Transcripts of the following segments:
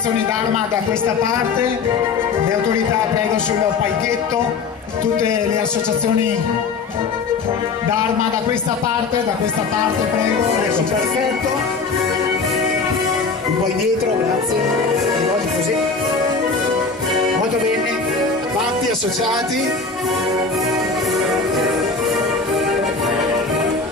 associazioni d'Arma da questa parte, le autorità prego sul palchetto, tutte le associazioni d'Arma da questa parte prego, ecco, perfetto, un po' indietro, grazie, così, molto bene, avanti associati.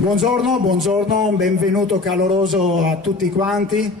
Buongiorno, benvenuto caloroso a tutti quanti,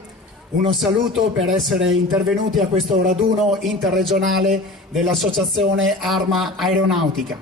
uno saluto per essere intervenuti a questo raduno interregionale dell'Associazione Arma Aeronautica.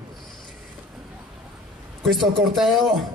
Questo corteo,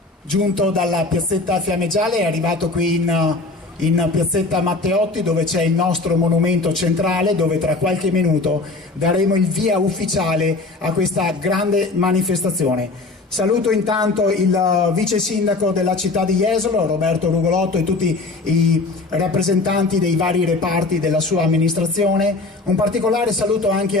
giunto dalla piazzetta Fiammeggiale, è arrivato qui in piazzetta Matteotti, dove c'è il nostro monumento centrale, dove tra qualche minuto daremo il via ufficiale a questa grande manifestazione. Saluto intanto il vice sindaco della città di Jesolo, Roberto Rugolotto, e tutti i rappresentanti dei vari reparti della sua amministrazione. Un particolare saluto anche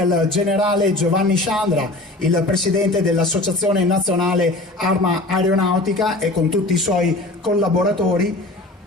al generale Giovanni Sciandra, il presidente dell'Associazione Nazionale Arma Aeronautica, e con tutti i suoi collaboratori.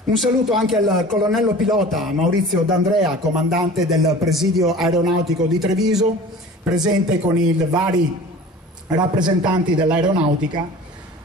Un saluto anche al colonnello pilota Maurizio D'Andrea, comandante del presidio aeronautico di Treviso, presente con i vari rappresentanti dell'aeronautica.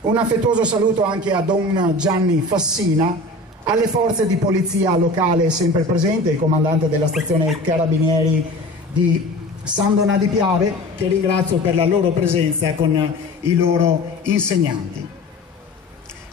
Un affettuoso saluto anche a Don Gianni Fassina, alle forze di polizia locale sempre presente, il comandante della stazione Carabinieri di San Donà di Piave, che ringrazio per la loro presenza con i loro insegnanti.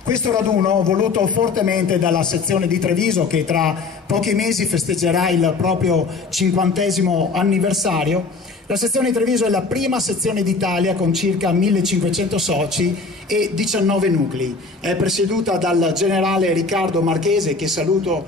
Questo raduno, voluto fortemente dalla sezione di Treviso, che tra pochi mesi festeggerà il proprio 50° anniversario, la sezione di Treviso è la prima sezione d'Italia con circa 1500 soci e 19 nuclei. È presieduta dal generale Riccardo Marchese, che saluto,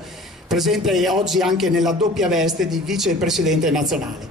presente oggi anche nella doppia veste di vicepresidente nazionale.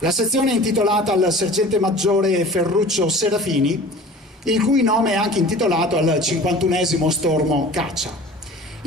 La sezione è intitolata al sergente maggiore Ferruccio Serafini, il cui nome è anche intitolato al 51° stormo caccia.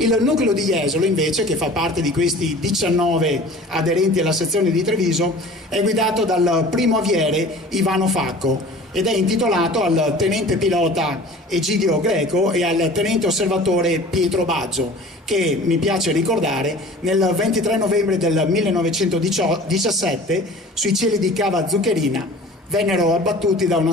Il nucleo di Jesolo, invece, che fa parte di questi 19 aderenti alla sezione di Treviso, è guidato dal primo aviere Ivano Facco ed è intitolato al tenente pilota Egidio Greco e al tenente osservatore Pietro Baggio, che, mi piace ricordare, nel 23 novembre del 1917 sui cieli di Cava Zuccherina vennero abbattuti da una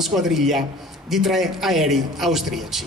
squadriglia di 3 aerei austriaci.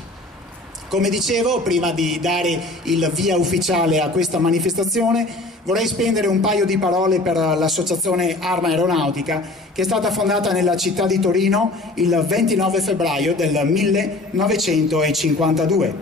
Come dicevo, prima di dare il via ufficiale a questa manifestazione, vorrei spendere un paio di parole per l'Associazione Arma Aeronautica, che è stata fondata nella città di Torino il 29 febbraio del 1952,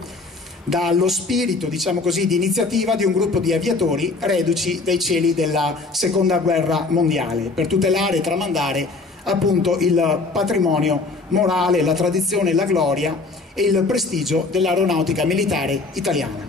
dallo spirito, diciamo così, di iniziativa di un gruppo di aviatori reduci dai cieli della Seconda Guerra Mondiale, per tutelare e tramandare appunto il patrimonio morale, la tradizione, la gloria e il prestigio dell'aeronautica militare italiana.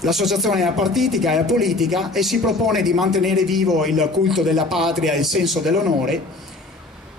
L'associazione è apartitica e apolitica e si propone di mantenere vivo il culto della patria e il senso dell'onore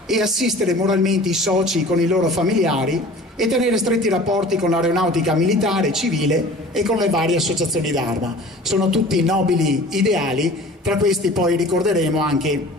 e assistere moralmente i soci con i loro familiari e tenere stretti rapporti con l'aeronautica militare, civile e con le varie associazioni d'arma. Sono tutti nobili ideali, tra questi poi ricorderemo anche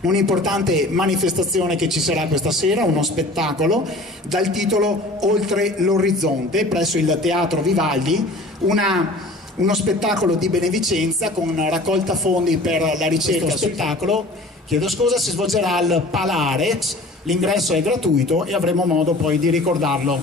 un'importante manifestazione che ci sarà questa sera, uno spettacolo dal titolo Oltre l'orizzonte presso il Teatro Vivaldi, uno spettacolo di beneficenza con raccolta fondi per la ricerca. Questo spettacolo, chiedo scusa, si svolgerà al Palarex, l'ingresso è gratuito e avremo modo poi di ricordarlo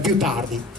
più tardi.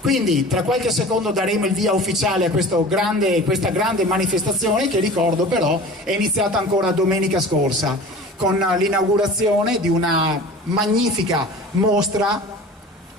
Quindi tra qualche secondo daremo il via ufficiale a questa grande manifestazione, che ricordo però è iniziata ancora domenica scorsa con l'inaugurazione di una magnifica mostra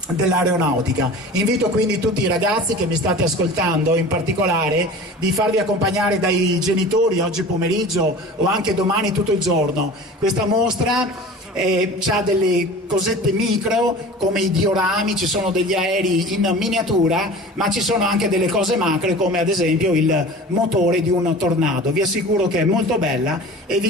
dell'aeronautica. Invito quindi tutti i ragazzi che mi state ascoltando in particolare di farvi accompagnare dai genitori oggi pomeriggio o anche domani tutto il giorno. Questa mostra c'ha delle cosette micro come i diorami, ci sono degli aerei in miniatura, ma ci sono anche delle cose macro come ad esempio il motore di un Tornado. Vi assicuro che è molto bella e vi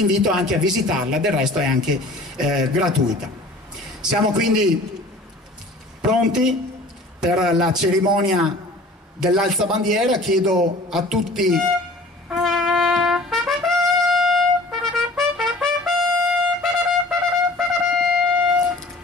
invito anche a visitarla, del resto è anche gratuita. Siamo quindi pronti per la cerimonia dell'alzabandiera. Chiedo a tutti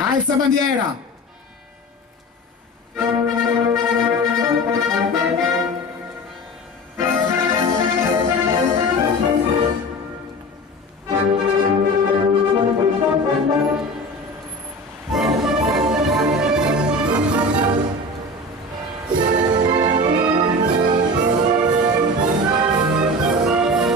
alza bandiera.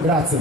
Grazie.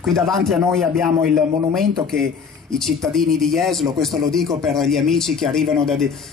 Qui davanti a noi abbiamo il monumento che i cittadini di Jesolo, questo lo dico per gli amici che arrivano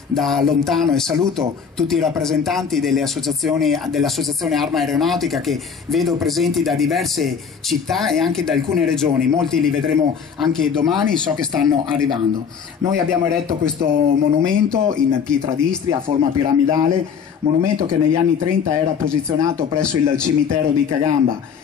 da lontano, e saluto tutti i rappresentanti dell'associazione Arma Aeronautica che vedo presenti da diverse città e anche da alcune regioni, molti li vedremo anche domani, so che stanno arrivando. Noi abbiamo eretto questo monumento in pietra d'Istria a forma piramidale, monumento che negli anni 30 era posizionato presso il cimitero di Cagamba.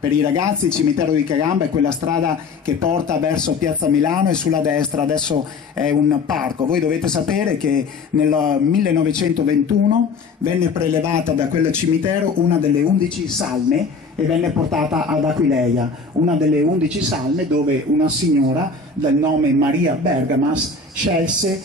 Per i ragazzi il cimitero di Cagamba è quella strada che porta verso Piazza Milano e sulla destra adesso è un parco. Voi dovete sapere che nel 1921 venne prelevata da quel cimitero una delle 11 salme e venne portata ad Aquileia, una delle 11 salme dove una signora dal nome Maria Bergamas scelse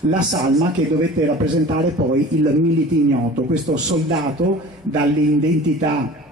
la salma che dovette rappresentare poi il Milite Ignoto, questo soldato dall'identità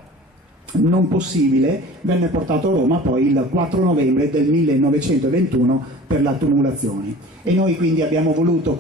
non possibile venne portato a Roma poi il 4 novembre del 1921 per la tumulazione. E noi quindi abbiamo voluto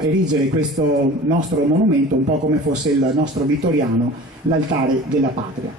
erigere questo nostro monumento un po' come fosse il nostro Vittoriano, l'altare della patria.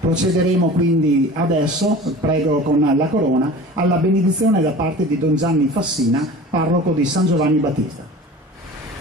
Procederemo quindi adesso, prego con la corona, alla benedizione da parte di Don Gianni Fassina, parroco di San Giovanni Battista.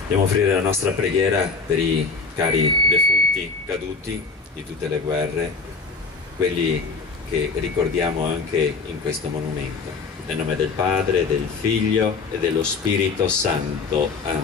Andiamo a offrire la nostra preghiera per i cari defunti caduti di tutte le guerre, quelli che ricordiamo anche in questo monumento. Nel nome del Padre, del Figlio e dello Spirito Santo. Amen.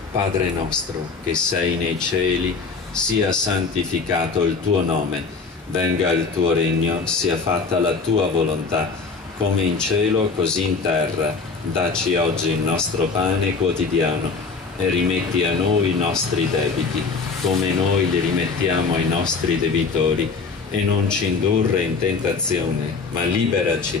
Padre nostro, che sei nei cieli, sia santificato il tuo nome, venga il tuo regno, sia fatta la tua volontà, come in cielo così in terra. Dacci oggi il nostro pane quotidiano e rimetti a noi i nostri debiti, come noi li rimettiamo ai nostri debitori, e non ci indurre in tentazione, ma liberaci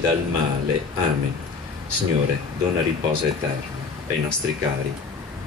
dal male. Amen. Signore, dona riposo eterno ai nostri cari,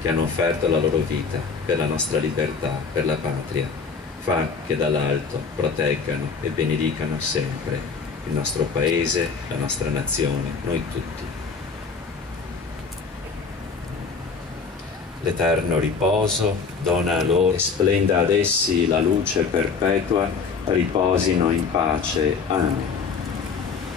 che hanno offerto la loro vita per la nostra libertà, per la patria. Fa che dall'alto proteggano e benedicano sempre il nostro Paese, la nostra nazione, noi tutti. L'eterno riposo dona loro, e splenda ad essi la luce perpetua, riposino in pace. Amen.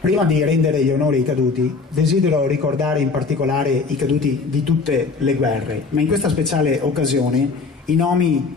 Prima di rendere gli onori ai caduti, desidero ricordare in particolare i caduti di tutte le guerre, ma in questa speciale occasione i nomi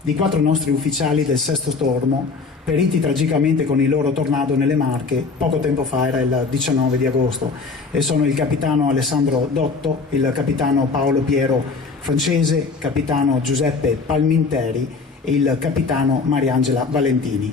di 4 nostri ufficiali del Sesto Stormo, periti tragicamente con il loro tornado nelle Marche, poco tempo fa, era il 19 di agosto, e sono il capitano Alessandro Dotto, il capitano Paolo Piero Francese, capitano Giuseppe Palminteri e il capitano Mariangela Valentini.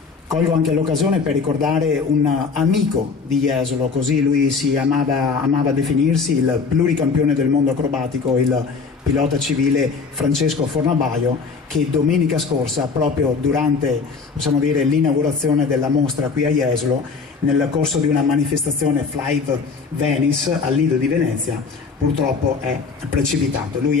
Colgo anche l'occasione per ricordare un amico di Jesolo, così lui si amava definirsi, il pluricampione del mondo acrobatico, il pilota civile Francesco Fornabaio, che domenica scorsa, proprio durante, possiamo dire, l'inaugurazione della mostra qui a Jesolo, nel corso di una manifestazione Flive Venice al Lido di Venezia, purtroppo è precipitato. Lui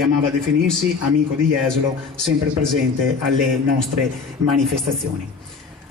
amava definirsi amico di Jesolo, sempre presente alle nostre manifestazioni.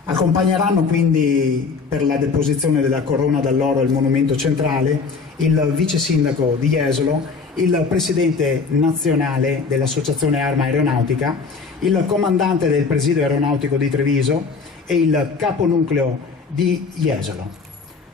Accompagneranno quindi per la deposizione della corona d'alloro al monumento centrale il vice sindaco di Jesolo, il presidente nazionale dell'Associazione Arma Aeronautica, il comandante del presidio aeronautico di Treviso e il caponucleo di Jesolo.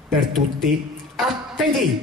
Per tutti, attenti!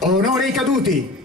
Onore ai caduti!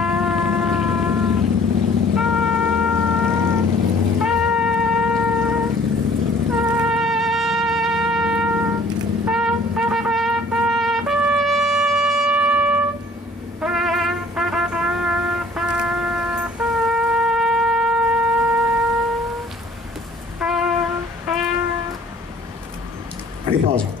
Riposo.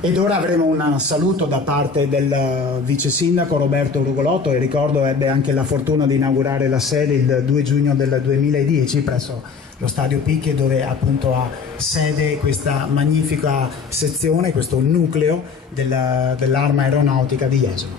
Ed ora avremo un saluto da parte del vice sindaco Roberto Rugolotto, e ricordo ebbe anche la fortuna di inaugurare la sede il 2 giugno del 2010 presso lo Stadio Picche, dove appunto ha sede questa magnifica sezione, questo nucleo dell'arma aeronautica di Jesolo.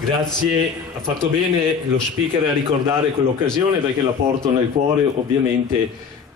Grazie, ha fatto bene lo speaker a ricordare quell'occasione, perché la porto nel cuore ovviamente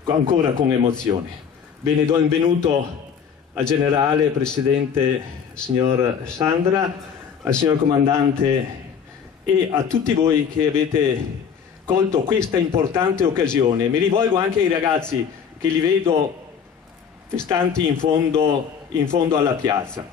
ancora con emozione. Bene, do il benvenuto al generale, presidente signor Sandra, al signor comandante e a tutti voi che avete colto questa importante occasione. Mi rivolgo anche ai ragazzi che li vedo festanti in fondo alla piazza.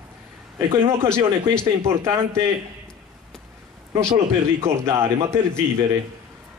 Ecco, è un'occasione questa importante non solo per ricordare, ma per vivere.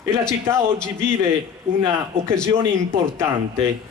E la città oggi vive un'occasione importante.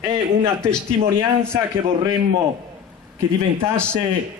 È una testimonianza che vorremmo che diventasse,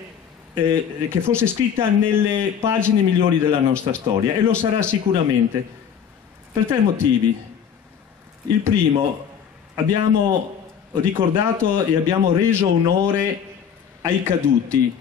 che fosse scritta nelle pagine migliori della nostra storia, e lo sarà sicuramente, per 3 motivi. Il primo, abbiamo ricordato e abbiamo reso onore ai caduti.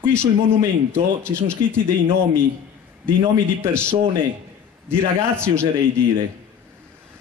Qui sul monumento ci sono scritti dei nomi di persone, di ragazzi oserei dire,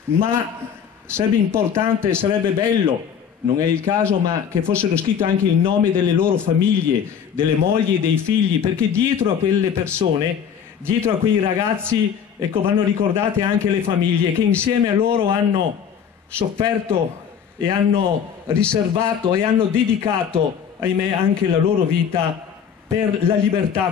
ma sarebbe importante, sarebbe bello, non è il caso, ma che fossero scritto anche il nome delle loro famiglie, delle mogli e dei figli, perché dietro a quelle persone, dietro a quei ragazzi, ecco, vanno ricordate anche le famiglie che insieme a loro hanno sofferto e hanno riservato e hanno dedicato, ahimè, anche la loro vita per la libertà,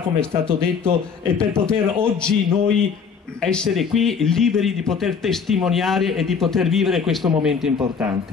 come è stato detto, e per poter oggi noi essere qui liberi di poter testimoniare e di poter vivere questo momento importante.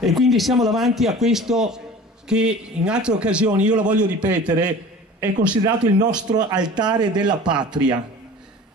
E quindi siamo davanti a questo che in altre occasioni, io la voglio ripetere, è considerato il nostro altare della patria,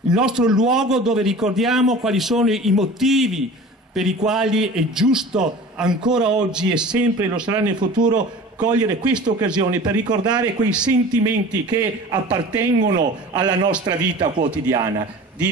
il nostro luogo dove ricordiamo quali sono i motivi per i quali è giusto ancora oggi e sempre lo sarà nel futuro cogliere queste occasioni per ricordare quei sentimenti che appartengono alla nostra vita quotidiana,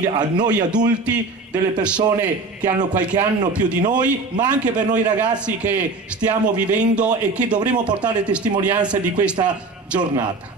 a noi adulti, delle persone che hanno qualche anno più di noi, ma anche per noi ragazzi che stiamo vivendo e che dovremo portare testimonianza di questa giornata.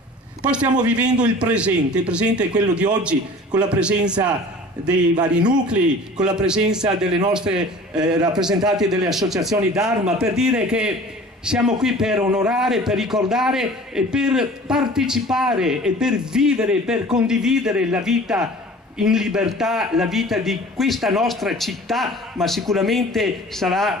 Poi stiamo vivendo il presente è quello di oggi, con la presenza dei vari nuclei, con la presenza delle nostre rappresentanti delle associazioni d'arma, per dire che siamo qui per onorare, per ricordare e per partecipare e per vivere, per condividere la vita in libertà, la vita di questa nostra città, ma sicuramente sarà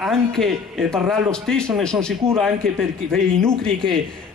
anche, parrà lo stesso, ne sono sicuro, anche per i nuclei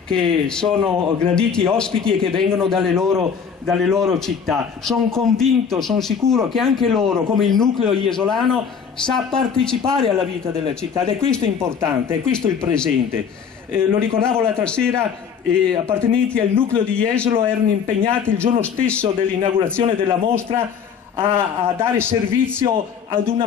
che sono graditi ospiti e che vengono dalle loro città. Sono convinto, sono sicuro che anche loro, come il nucleo iesolano, sa partecipare alla vita della città, ed è questo importante, è questo il presente. Lo ricordavo l'altra sera, appartenenti al nucleo di Jesolo erano impegnati il giorno stesso dell'inaugurazione della mostra a dare servizio ad una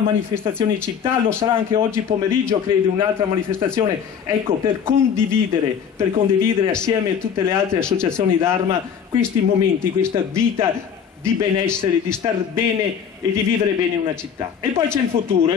manifestazione in città, lo sarà anche oggi pomeriggio, credo, un'altra manifestazione, ecco, per condividere assieme a tutte le altre associazioni d'arma questi momenti, questa vita di benessere, di star bene e di vivere bene in una città. E poi c'è il futuro,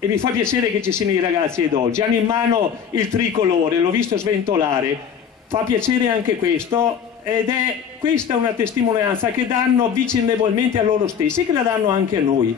e mi fa piacere che ci siano i ragazzi ed oggi hanno in mano il tricolore, l'ho visto sventolare, fa piacere anche questo, ed è questa una testimonianza che danno vicendevolmente a loro stessi, che la danno anche a noi,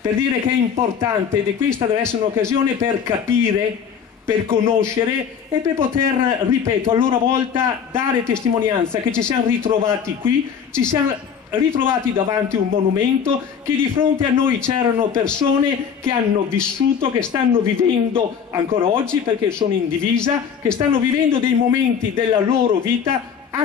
per dire che è importante, ed questa deve essere un'occasione per capire, per conoscere e per poter, ripeto, a loro volta dare testimonianza che ci siamo ritrovati qui, ci siamo ritrovati davanti a un monumento, che di fronte a noi c'erano persone che hanno vissuto, che stanno vivendo ancora oggi perché sono in divisa, che stanno vivendo dei momenti della loro vita a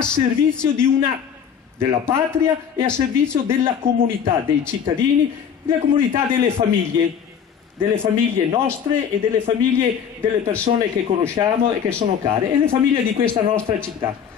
servizio della patria e a servizio della comunità, dei cittadini, della comunità delle famiglie nostre e delle famiglie delle persone che conosciamo e che sono care, e le famiglie di questa nostra città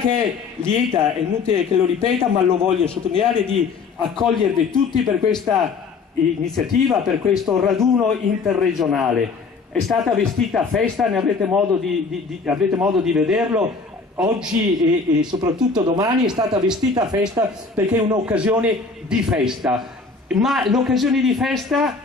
che è lieta, è inutile che lo ripeta, ma lo voglio sottolineare, di accogliervi tutti per questa iniziativa, per questo raduno interregionale. È stata vestita a festa, ne avrete modo di vederlo oggi e soprattutto domani. È stata vestita a festa perché è un'occasione di festa, ma l'occasione di festa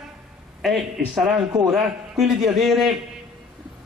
è e sarà ancora quella di avere,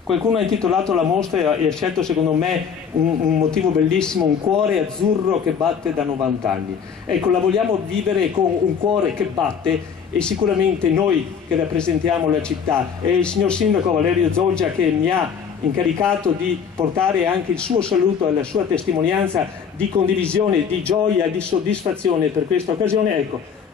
qualcuno ha intitolato la mostra e ha scelto secondo me un motivo bellissimo, un cuore azzurro che batte da 90 anni. Ecco, la vogliamo vivere con un cuore che batte, e sicuramente noi che rappresentiamo la città e il signor Sindaco Valerio Zoggia, che mi ha incaricato di portare anche il suo saluto e la sua testimonianza di condivisione, di gioia, di soddisfazione per questa occasione. Ecco,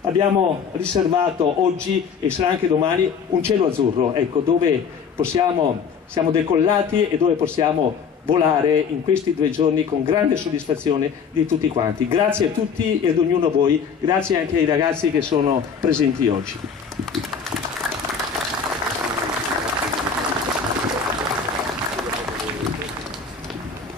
abbiamo riservato oggi e sarà anche domani un cielo azzurro, ecco, dove siamo decollati e dove possiamo volare in questi 2 giorni con grande soddisfazione di tutti quanti. Grazie a tutti e ad ognuno di voi, grazie anche ai ragazzi che sono presenti oggi.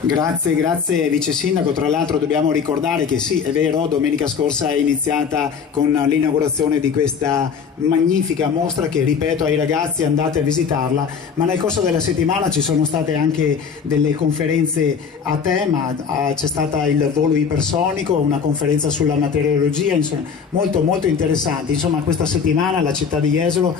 Grazie Vice Sindaco. Tra l'altro dobbiamo ricordare che sì, è vero, domenica scorsa è iniziata con l'inaugurazione di questa magnifica mostra che, ripeto ai ragazzi, andate a visitarla, ma nel corso della settimana ci sono state anche delle conferenze a tema, c'è stata il volo ipersonico, una conferenza sulla meteorologia, insomma, molto interessanti. Insomma, questa settimana la città di Jesolo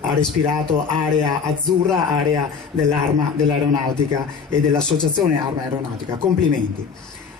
ha respirato area azzurra, area dell'aeronautica e dell'associazione Arma Aeronautica. Complimenti.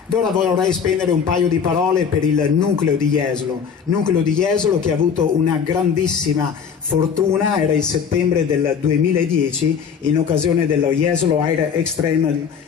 Ed ora vorrei spendere un paio di parole per il nucleo di Jesolo che ha avuto una grandissima fortuna. Era il settembre del 2010, in occasione dello Jesolo Air Extreme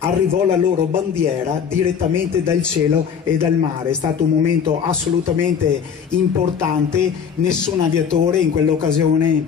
arrivò la loro bandiera direttamente dal cielo e dal mare. È stato un momento assolutamente importante, nessun aviatore in quell'occasione,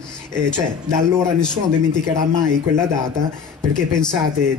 da allora nessuno dimenticherà mai quella data, perché pensate,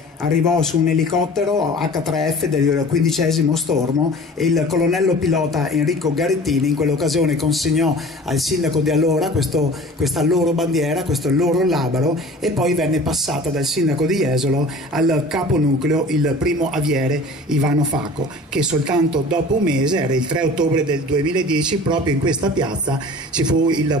arrivò su un elicottero H3F del 15° stormo e il colonnello pilota Enrico Garettini in quell'occasione consegnò al sindaco di allora questa loro bandiera, questo loro labaro, e poi venne passata dal sindaco di Jesolo al caponucleo, il primo aviere Ivano Facco, che soltanto dopo un mese, era il 3 ottobre del 2010, proprio in questa piazza ci fu il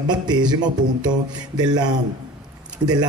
battesimo appunto della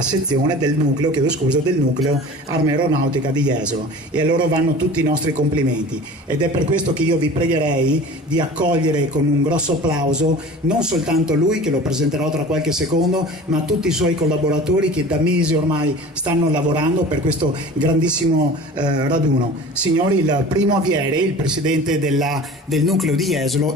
sezione del nucleo Arma Aeronautica di Jesolo, e a loro vanno tutti i nostri complimenti. Ed è per questo che io vi pregherei di accogliere con un grosso applauso non soltanto lui, che lo presenterò tra qualche secondo, ma tutti i suoi collaboratori che da mesi ormai stanno lavorando per questo grandissimo raduno. Signori, il primo aviere, il presidente del nucleo di Jesolo,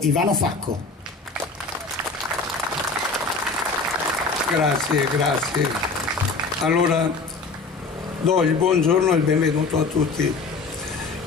Ivano Facco. Grazie. Allora, do il buongiorno e il benvenuto a tutti,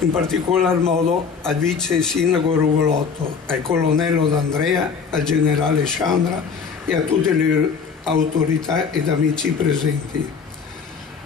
in particolar modo al vice sindaco Rugolotto, al colonnello D'Andrea, al generale Sciandra e a tutte le autorità ed amici presenti.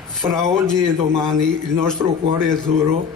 Fra oggi e domani il nostro cuore azzurro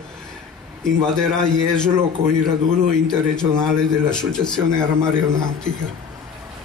invaderà Jesolo con il raduno interregionale dell'Associazione Arma Aeronautica.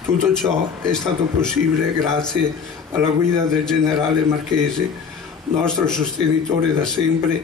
Tutto ciò è stato possibile grazie alla guida del generale Marchesi, nostro sostenitore da sempre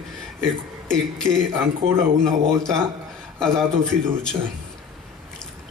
e che ancora una volta ha dato fiducia.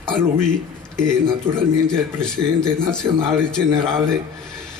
A lui e naturalmente al presidente nazionale generale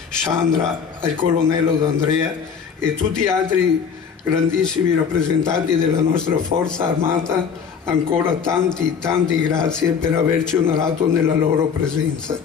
Sciandra, al colonnello D'Andrea e tutti gli altri grandissimi rappresentanti della nostra forza armata, ancora tanti grazie per averci onorato nella loro presenza.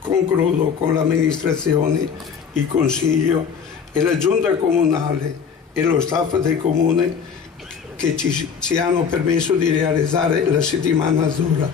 Concludo con l'amministrazione, il consiglio e la giunta comunale e lo staff del comune che ci hanno permesso di realizzare la settimana azzurra,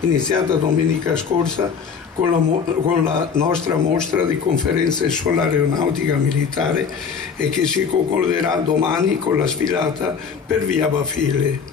iniziata domenica scorsa con la nostra mostra di conferenze sull'aeronautica militare e che si concluderà domani con la sfilata per via Bafile.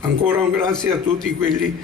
Ancora un grazie a tutti quelli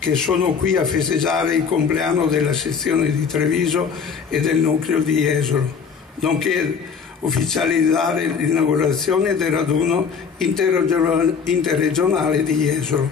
che sono qui a festeggiare il compleanno della sezione di Treviso e del nucleo di Jesolo, nonché ufficializzare l'inaugurazione del raduno interregionale di Jesolo.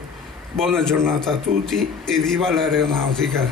Buona giornata a tutti e viva l'aeronautica!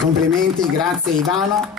Complimenti, grazie Ivano.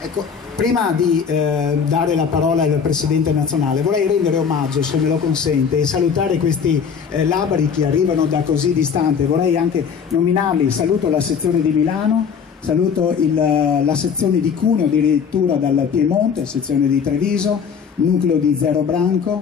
Ecco. Prima di dare la parola al Presidente nazionale vorrei rendere omaggio, se me lo consente, e salutare questi labari che arrivano da così distante. Vorrei anche nominarli. Saluto la sezione di Milano, saluto la sezione di Cuneo, addirittura dal Piemonte, sezione di Treviso, nucleo di Zero Branco,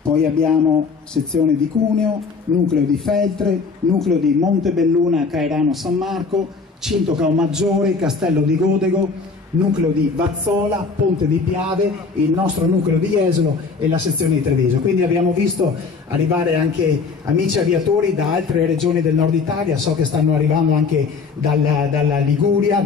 poi abbiamo sezione di Cuneo, nucleo di Feltre, nucleo di Montebelluna, Caerano San Marco, Cinto Caomaggiore, Castello di Godego, nucleo di Vazzola, Ponte di Piave, il nostro nucleo di Jesolo e la sezione di Treviso. Quindi abbiamo visto arrivare anche amici aviatori da altre regioni del nord Italia, so che stanno arrivando anche dalla Liguria,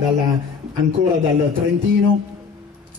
ancora dal Trentino,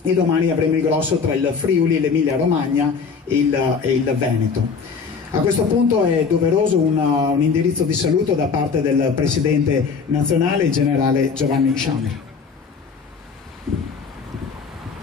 e domani avremo il grosso tra il Friuli, l'Emilia Romagna e il Veneto. A questo punto è doveroso un indirizzo di saluto da parte del Presidente nazionale, il generale Giovanni Sciammer.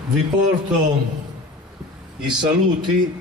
Vi porto i saluti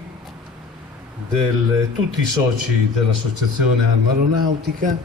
di tutti i soci dell'Associazione Arma Aeronautica.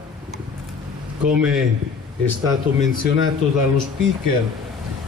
Come è stato menzionato dallo speaker,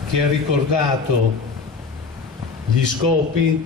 che ha ricordato gli scopi,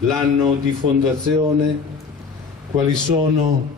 l'anno di fondazione, quali sono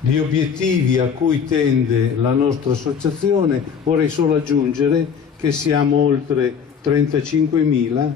gli obiettivi a cui tende la nostra associazione, vorrei solo aggiungere che siamo oltre 35.000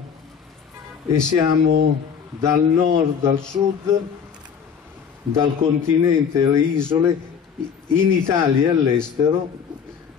e siamo dal nord al sud, dal continente alle isole, in Italia e all'estero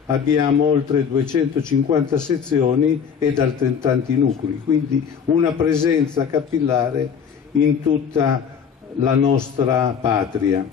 abbiamo oltre 250 sezioni ed altrettanti nuclei, quindi una presenza capillare in tutta la nostra patria.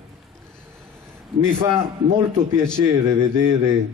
Mi fa molto piacere vedere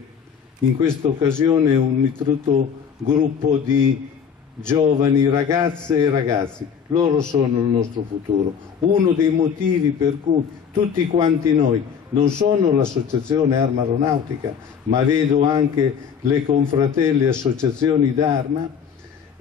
in questa occasione un nutrito gruppo di giovani ragazze e ragazzi. Loro sono il nostro futuro. Uno dei motivi per cui tutti quanti noi, non sono l'Associazione Arma Aeronautica, ma vedo anche le confratelli associazioni d'arma,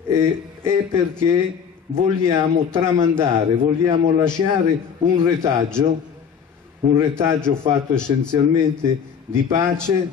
è perché vogliamo tramandare, vogliamo lasciare un retaggio fatto essenzialmente di pace,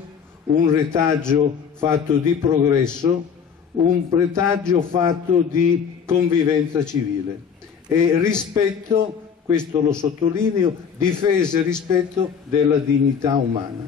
un retaggio fatto di progresso, un retaggio fatto di convivenza civile e rispetto, questo lo sottolineo, difesa e rispetto della dignità umana.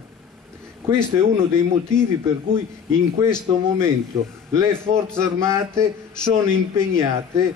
Questo è uno dei motivi per cui in questo momento le forze armate sono impegnate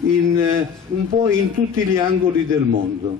un po' in tutti gli angoli del mondo,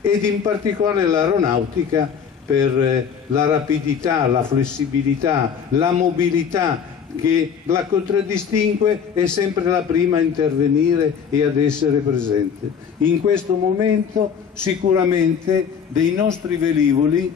ed in particolare l'aeronautica per la rapidità, la flessibilità, la mobilità che la contraddistingue, è sempre la prima a intervenire e ad essere presente. In questo momento sicuramente dei nostri velivoli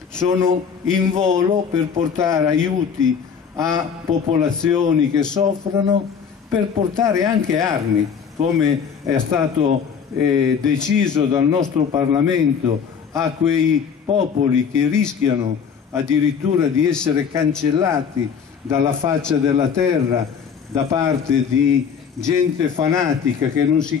sono in volo per portare aiuti a popolazioni che soffrono, per portare anche armi, come è stato deciso dal nostro Parlamento, a quei popoli che rischiano addirittura di essere cancellati dalla faccia della terra da parte di gente fanatica che non si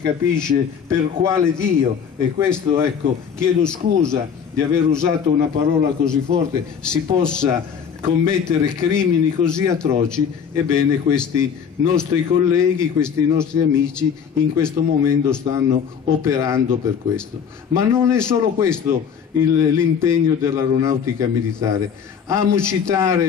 capisce per quale Dio, e questo, ecco, chiedo scusa di aver usato una parola così forte, si possa commettere crimini così atroci. Ebbene, questi nostri colleghi, questi nostri amici in questo momento stanno operando per questo. Ma non è solo questo l'impegno dell'aeronautica militare. Amo citare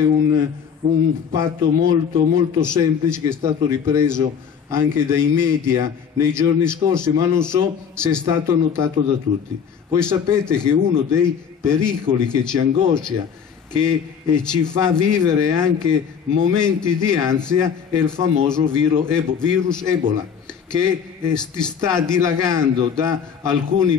un fatto molto molto semplice che è stato ripreso anche dai media nei giorni scorsi, ma non so se è stato notato da tutti. Voi sapete che uno dei pericoli che ci angoscia, che ci fa vivere anche momenti di ansia, è il famoso virus Ebola, che si sta dilagando da alcuni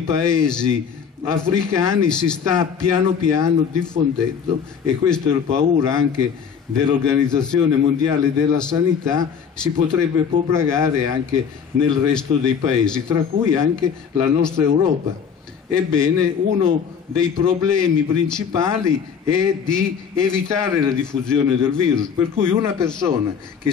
paesi africani, si sta piano piano diffondendo, e questo è il paura anche dell'Organizzazione Mondiale della Sanità, si potrebbe propagare anche nel resto dei paesi, tra cui anche la nostra Europa. Ebbene, uno dei problemi principali è di evitare la diffusione del virus, per cui una persona che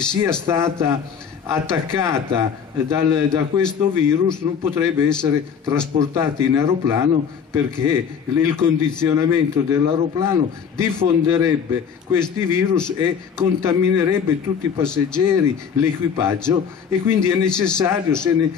sia stata attaccata da questo virus non potrebbe essere trasportata in aeroplano, perché il condizionamento dell'aeroplano diffonderebbe questi virus e contaminerebbe tutti i passeggeri, l'equipaggio, e quindi è necessario, se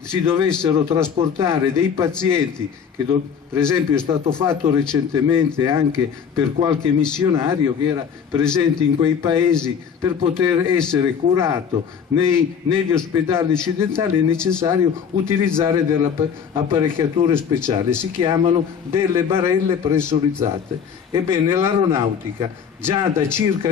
si dovessero trasportare dei pazienti, che per esempio è stato fatto recentemente anche per qualche missionario che era presente in quei paesi, per poter essere curato negli ospedali occidentali è necessario utilizzare delle apparecchiature speciali, si chiamano delle barelle pressurizzate. Ebbene, l'aeronautica già da circa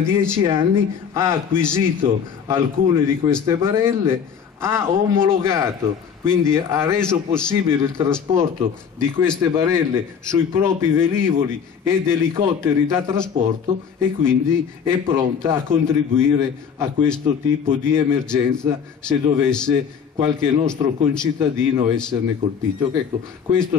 10 anni ha acquisito alcune di queste barelle, ha omologato, quindi ha reso possibile il trasporto di queste barelle sui propri velivoli ed elicotteri da trasporto, e quindi è pronta a contribuire a questo tipo di emergenza se dovesse qualche nostro concittadino esserne colpito. Ecco, questo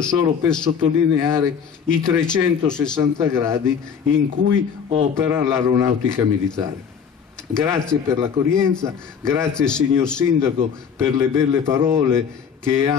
solo per sottolineare i 360 gradi in cui opera l'aeronautica militare. Grazie per l'accoglienza, grazie signor Sindaco per le belle parole che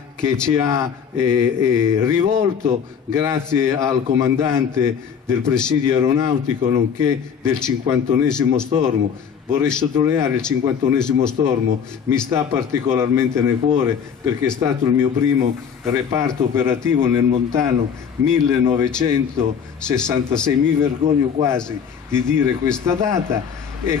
ci ha rivolto, grazie al comandante del presidio aeronautico nonché del 51esimo stormo. Vorrei sottolineare il 51esimo stormo, mi sta particolarmente nel cuore perché è stato il mio primo reparto operativo nel lontano 1966, mi vergogno quasi di dire questa data. E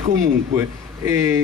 comunque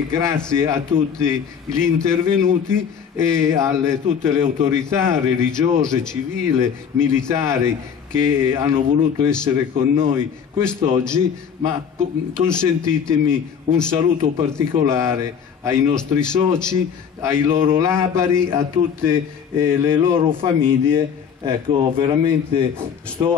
grazie a tutti gli intervenuti e a tutte le autorità religiose, civili, militari che hanno voluto essere con noi quest'oggi, ma consentitemi un saluto particolare ai nostri soci, ai loro labari, a tutte le loro famiglie. Ecco, veramente sto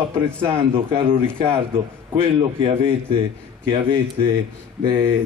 apprezzando, caro Riccardo, quello che avete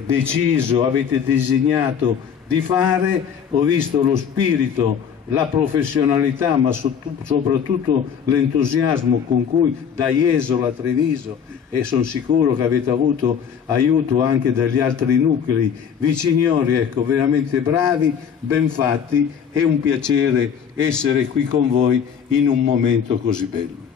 deciso, avete designato di fare. Ho visto lo spirito, la professionalità, ma soprattutto l'entusiasmo con cui da Jesolo a Treviso, e sono sicuro che avete avuto aiuto anche dagli altri nuclei viciniori, ecco, veramente bravi, ben fatti, è un piacere essere qui con voi in un momento così bello.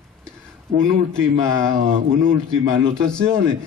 Un'ultima annotazione,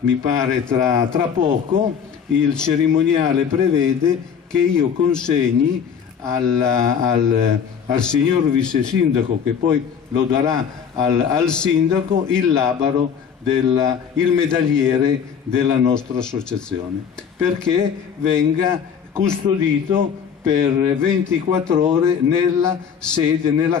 mi pare tra poco il cerimoniale prevede che io consegni al signor vice sindaco, che poi lo darà al sindaco, il labaro, il medagliere della nostra associazione, perché venga custodito per 24 ore nella sede, nella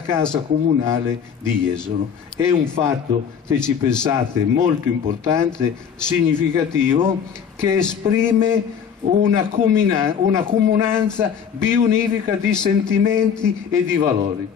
casa comunale di Jesolo. È un fatto, se ci pensate, molto importante, significativo, che esprime una comunanza biunifica di sentimenti e di valori.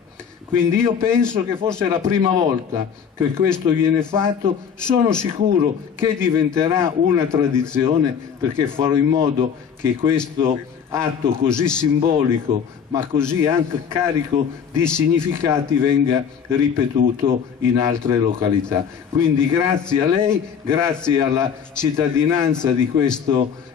Quindi io penso che forse è la prima volta che questo viene fatto, sono sicuro che diventerà una tradizione, perché farò in modo che questo atto così simbolico ma così anche carico di significati venga ripetuto in altre località. Quindi grazie a lei, grazie alla cittadinanza di questa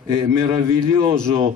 meravigliosa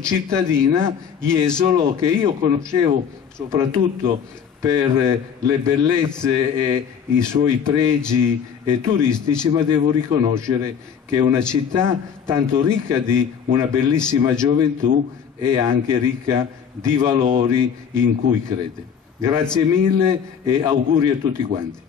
cittadina Jesolo, che io conoscevo soprattutto per le bellezze e i suoi pregi turistici, ma devo riconoscere che è una città tanto ricca di una bellissima gioventù e anche ricca di valori in cui crede. Grazie mille e auguri a tutti quanti.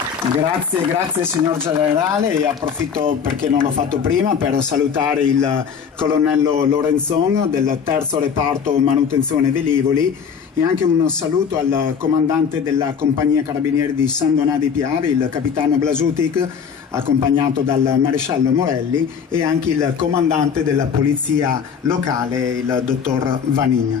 Grazie signor Generale, e approfitto, perché non l'ho fatto prima, per salutare il colonnello Lorenzon del terzo reparto manutenzione velivoli, e anche un saluto al comandante della compagnia carabinieri di San Donà di Piave, il capitano Blasutic, accompagnato dal maresciallo Morelli, e anche il comandante della polizia locale, il dottor Vanigna.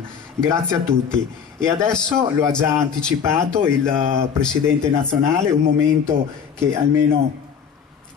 Grazie a tutti. E adesso, lo ha già anticipato il Presidente nazionale, un momento che almeno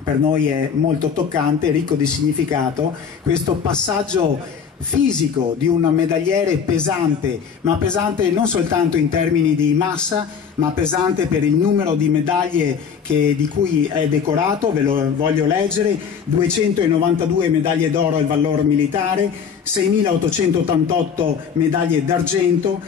per noi è molto toccante, ricco di significato, questo passaggio fisico di un medagliere pesante, ma pesante non soltanto in termini di massa, ma pesante per il numero di medaglie di cui è decorato. Ve lo voglio leggere: 292 medaglie d'oro al valor militare, 6.888 medaglie d'argento,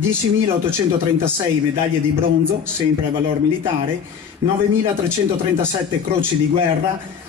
10.836 medaglie di bronzo, sempre al valor militare, 9.337 croci di guerra,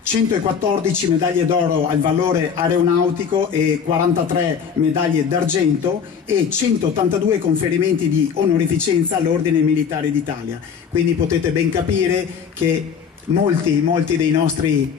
114 medaglie d'oro al valore aeronautico e 43 medaglie d'argento e 182 conferimenti di onorificenza all'Ordine Militare d'Italia. Quindi potete ben capire che molti dei nostri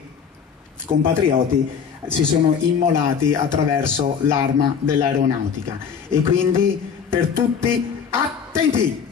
compatrioti si sono immolati attraverso l'arma dell'aeronautica. E quindi per tutti attenti!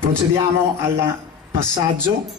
Procediamo al passaggio.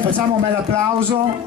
Facciamo un bel applauso.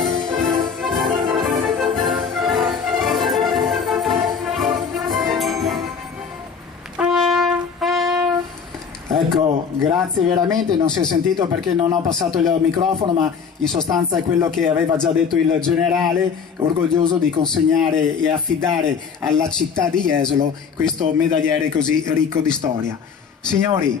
Ecco, grazie veramente, non si è sentito perché non ho passato il microfono, ma in sostanza è quello che aveva già detto il generale, orgoglioso di consegnare e affidare alla città di Jesolo questo medagliere così ricco di storia. Signori,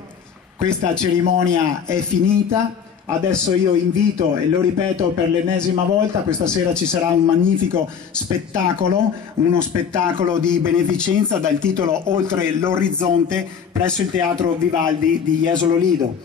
questa cerimonia è finita. Adesso io invito, e lo ripeto per l'ennesima volta, questa sera ci sarà un magnifico spettacolo, uno spettacolo di beneficenza dal titolo Oltre l'orizzonte presso il Teatro Vivaldi di Jesolo Lido.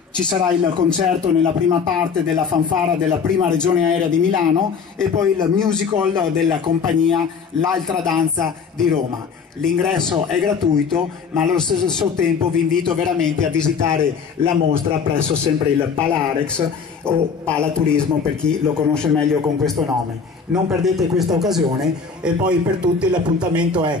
Ci sarà il concerto nella prima parte della fanfara della prima regione aerea di Milano e poi il musical della compagnia L'Altra Danza di Roma. L'ingresso è gratuito, ma allo stesso tempo vi invito veramente a visitare la mostra presso sempre il Palarex o Palaturismo per chi lo conosce meglio con questo nome. Non perdete questa occasione e poi per tutti l'appuntamento è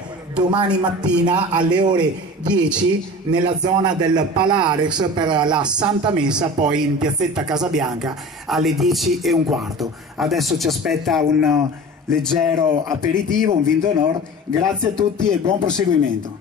domani mattina alle ore 10 nella zona del Palarex per la Santa Messa, poi in piazzetta Casabianca alle 10:15. Adesso ci aspetta un leggero aperitivo, un vin d'onore. Grazie a tutti e buon proseguimento.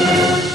Grazie.